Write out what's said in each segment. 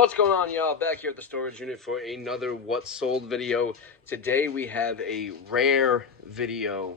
What's going on, y'all? Back here at the storage unit for another What Sold video. Today we have a rare video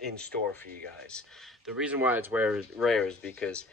in store for you guys. The reason why it's rare is because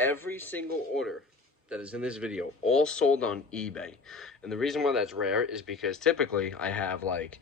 every single order that is in this video all sold on eBay. And the reason why that's rare is because typically I have like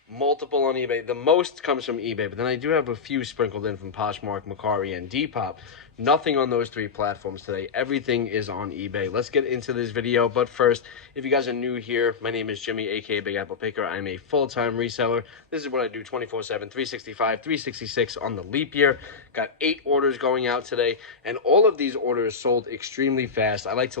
multiple on eBay. The most comes from eBay, but then I do have a few sprinkled in from Poshmark, Mercari, and Depop. Nothing on those three platforms today. Everything is on eBay. Let's get into this video. But first, if you guys are new here, my name is Jimmy, aka Big Apple Picker. I'm a full-time reseller. This is what I do 24/7, 365, 366 on the leap year. Got 8 orders going out today, and all of these orders sold extremely fast. I like to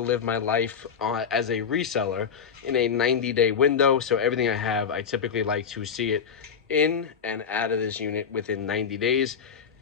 live my life as a reseller in a 90-day window, so everything I have, I typically like to see it in and out of this unit within 90 days.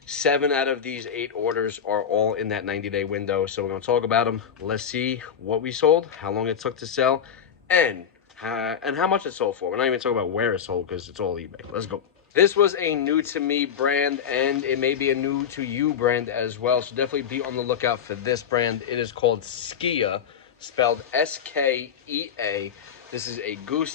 7 out of these 8 orders are all in that 90-day window, so we're going to talk about them. Let's see what we sold, how long it took to sell, and how much it sold for. We're not even talking about where it sold because it's all eBay. Let's go. This was a new to me brand, and it may be a new to you brand as well, so definitely be on the lookout for this brand. It is called Skia, spelled S-K-E-A. This is a Goose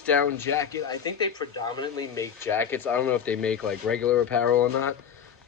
down jacket. I think they predominantly make jackets. I don't know if they make like regular apparel or not,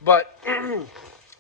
but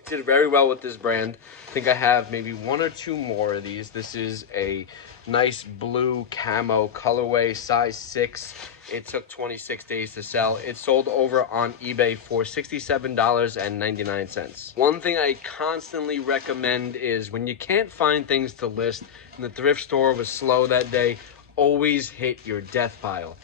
did very well with this brand. I think I have maybe 1 or 2 more of these. This is a nice blue camo colorway, size 6. It took 26 days to sell. It sold over on eBay for $67.99. One thing I constantly recommend is when you can't find things to list and the thrift store was slow that day, always hit your death pile.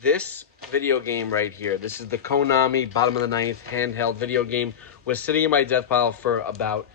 This video game right here, this is the Konami bottom of the 9th handheld video game, was sitting in my death pile for about,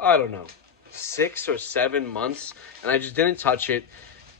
I don't know, 6 or 7 months, and I just didn't touch it.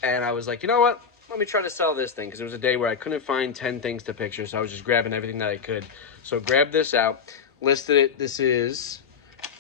And I was like, you know what, let me try to sell this thing, because it was a day where I couldn't find 10 things to picture, so I was just grabbing everything that I could. So grabbed this out, listed it. This is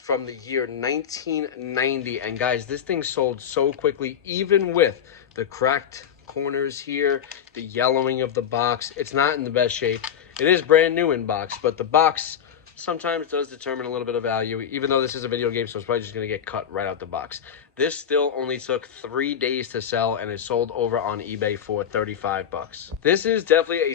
from the year 1990, and guys, this thing sold so quickly, even with the cracked corners here, the yellowing of the box. It's not in the best shape. It is brand new in box, but the box sometimes does determine a little bit of value, even though this is a video game, so it's probably just going to get cut right out the box. This still only took 3 days to sell, and it sold over on eBay for 35 bucks. This is definitely a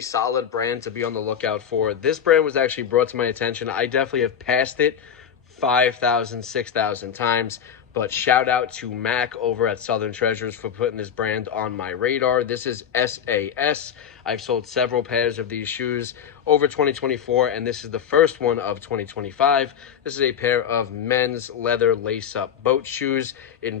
solid brand to be on the lookout for. This brand was actually brought to my attention. I definitely have passed it 5,000, 6,000 times. But shout out to Mac over at Southern Treasures for putting this brand on my radar. This is SAS. I've sold several pairs of these shoes over 2024, and this is the first one of 2025. This is a pair of men's leather lace-up boat shoes in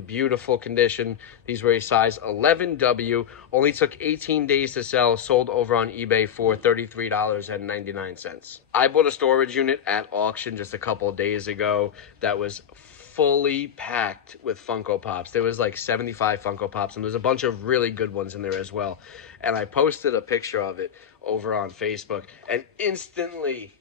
beautiful condition. These were a size 11W. Only took 18 days to sell. Sold over on eBay for $33.99. I bought a storage unit at auction just a couple of days ago that was fully packed with Funko Pops. There was like 75 Funko Pops, and there's a bunch of really good ones in there as well. And I posted a picture of it over on Facebook, and instantly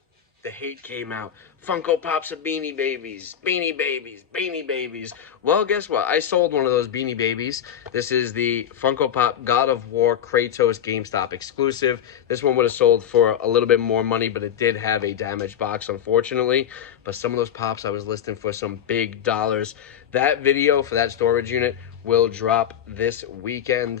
the hate came out. Funko Pops are Beanie Babies, Beanie Babies, Beanie Babies. Well, guess what? I sold one of those Beanie Babies. This is the Funko Pop God of War Kratos GameStop exclusive. This one would have sold for a little bit more money, but it did have a damaged box, unfortunately. But some of those Pops I was listing for some big dollars. That video for that storage unit will drop this weekend.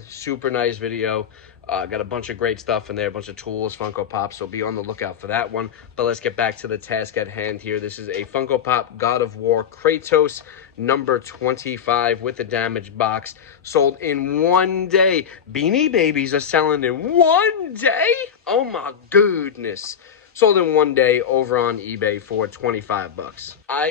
Super nice video. Got a bunch of great stuff in there, a bunch of tools, Funko Pops, so be on the lookout for that one. But let's get back to the task at hand here. This is a Funko Pop God of War Kratos number 25 with a damaged box. Sold in 1 day. Beanie Babies are selling in 1 day? Oh my goodness. Sold in 1 day over on eBay for 25 bucks. I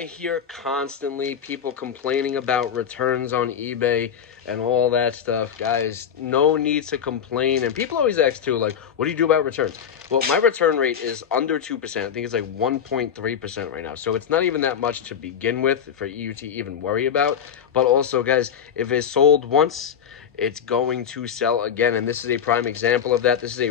hear constantly people complaining about returns on eBay and all that stuff. Guys, no need to complain. And people always ask too, like, what do you do about returns? Well, my return rate is under 2%. I think it's like 1.3% right now. So it's not even that much to begin with for you to even worry about. But also, guys, if it's sold once, it's going to sell again, and this is a prime example of that. This is a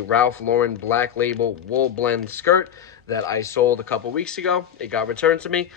Ralph Lauren Black Label wool blend skirt that I sold a couple weeks ago. It got returned to me.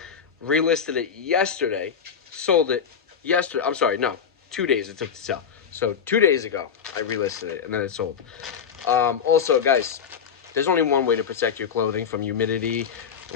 Relisted it yesterday. Sold it yesterday. I'm sorry, no, 2 days it took to sell. So 2 days ago, I relisted it, and then it sold. Also, guys, there's only one way to protect your clothing from humidity,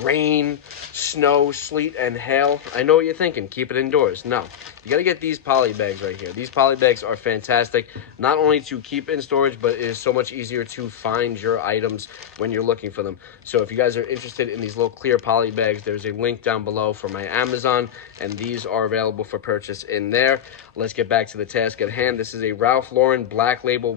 rain, snow, sleet, and hail. I know what you're thinking. Keep it indoors. No. you got to get these poly bags right here. These poly bags are fantastic, not only to keep in storage, but it is so much easier to find your items when you're looking for them. So if you guys are interested in these little clear poly bags, there's a link down below for my Amazon, and these are available for purchase in there. Let's get back to the task at hand. This is a Ralph Lauren Black Label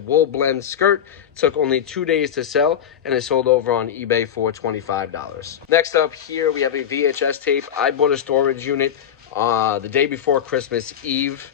Wool Blend skirt. Took only 2 days to sell, and is sold over on eBay for $25. Next up here, we have a VHS tape. I bought a storage unit the day before Christmas Eve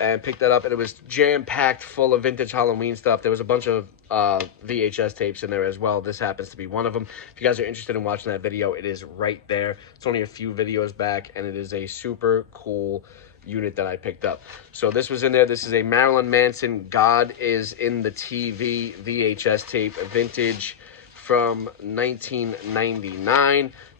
and picked that up, and it was jam-packed full of vintage Halloween stuff. There was a bunch of VHS tapes in there as well. This happens to be one of them. If you guys are interested in watching that video, it is right there. It's only a few videos back, and it is a super cool unit that I picked up. So this was in there. This is a Marilyn Manson God Is in the TV VHS tape, vintage from 1999.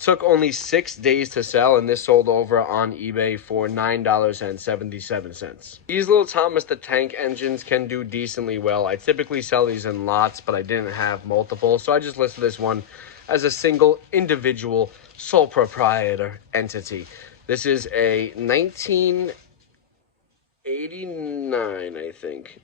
Took only 6 days to sell, and this sold over on eBay for $9.77. These little Thomas the Tank engines can do decently well. I typically sell these in lots, but I didn't have multiple, so I just listed this one as a single individual sole proprietor entity. This is a 1989, I think.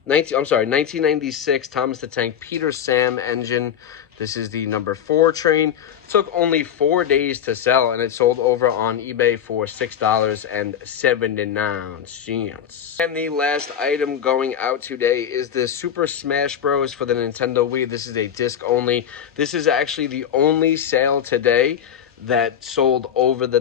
1996 Thomas the Tank Peter Sam engine. This is the number 4 train. Took only 4 days to sell, and it sold over on eBay for $6.79. And the last item going out today is the Super Smash Bros. For the Nintendo Wii. This is a disc only. This is actually the only sale today that sold over the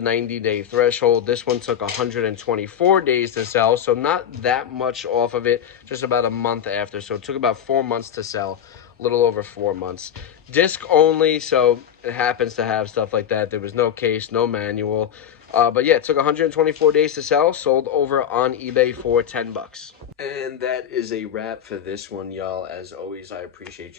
90-day threshold. This one took 124 days to sell, so not that much off of it, just about a month after. So it took about 4 months to sell, a little over 4 months. Disc only, so it happens to have stuff like that. There was no case, no manual. But yeah, it took 124 days to sell, sold over on eBay for $10. And that is a wrap for this one, y'all. As always, I appreciate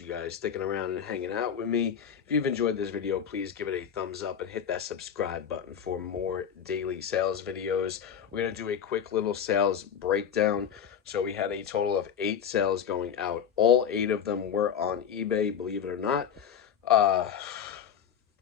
you guys sticking around and hanging out with me. If you've enjoyed this video, please give it a thumbs up and hit that subscribe button for more daily sales videos. We're going to do a quick little sales breakdown. So we had a total of 8 sales going out. All 8 of them were on eBay, believe it or not.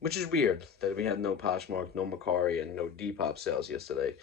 Which is weird that we had no Poshmark, no Macari, and no Depop sales yesterday.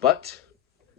But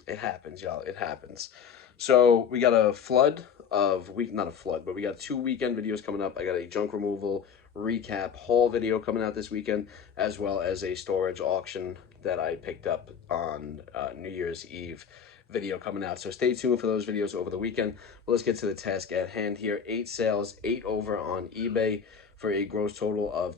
it happens, y'all. It happens. So we got a flood of not a flood, but we got 2 weekend videos coming up. I got a junk removal recap haul video coming out this weekend, as well as a storage auction that I picked up on New Year's Eve video coming out. So stay tuned for those videos over the weekend. But let's get to the task at hand here. 8 sales, 8 over on eBay, for a gross total of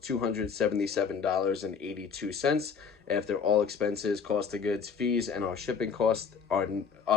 $277.82 after all expenses, cost of goods, fees, and our shipping cost,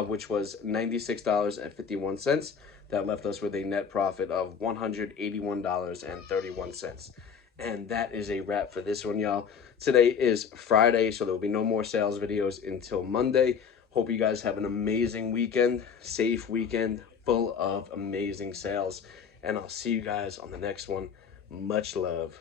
which was $96.51. That left us with a net profit of $181.31. And that is a wrap for this one, y'all. Today is Friday, so there will be no more sales videos until Monday. Hope you guys have an amazing weekend, safe weekend, full of amazing sales. And I'll see you guys on the next one. Much love.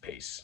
Peace.